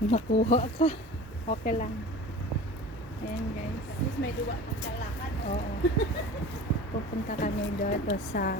Nakuha ka. Okay lang. Ayan guys. At least may duwa pag lakad. Oo. Pupunta kami dito sa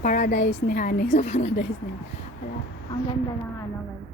paradise ni Honey. Sa paradise niya. Wala. Ang ganda ng ano guys.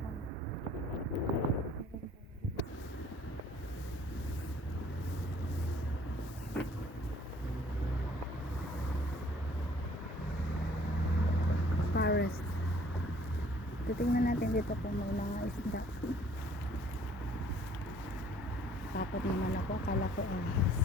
Forest. Titingnan natin dito kung may mga isda. Takot naman ako. Akala ko ahas.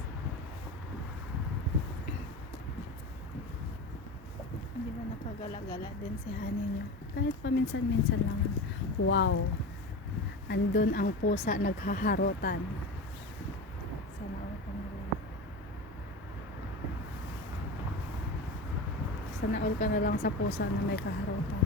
Hindi ba nakagala-gala din si Honey niyo? Kahit paminsan-minsan lang. Wow! Andun ang pusa naghaharutan. Sana all ka na lang. Sana all ka na lang sa pusa na may kaharutan.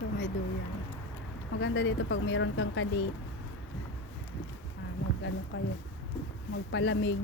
Ito may duyan. Maganda dito pag mayroon kang kadate. Mag ano kayo. Magpalamig.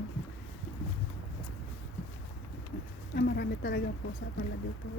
Marami talagang pusa pala dito.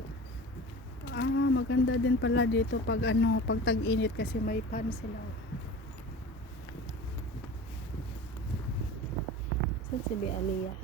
Maganda din pala dito pag ano, pag tag-init kasi may pan sila. Saan si Be Aliyah?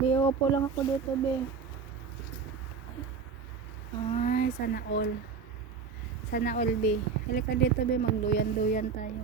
Be, upo lang ako dito, Be. Ay, sana all. Sana all, Be. Halika dito, Be. Magduyan-duyan tayo.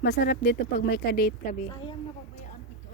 Masarap dito pag may ka-date ka, Be. Sayang na pagbayaan ito.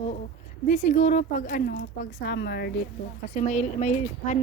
Oo. Di siguro pag ano, pag summer dito kasi may pan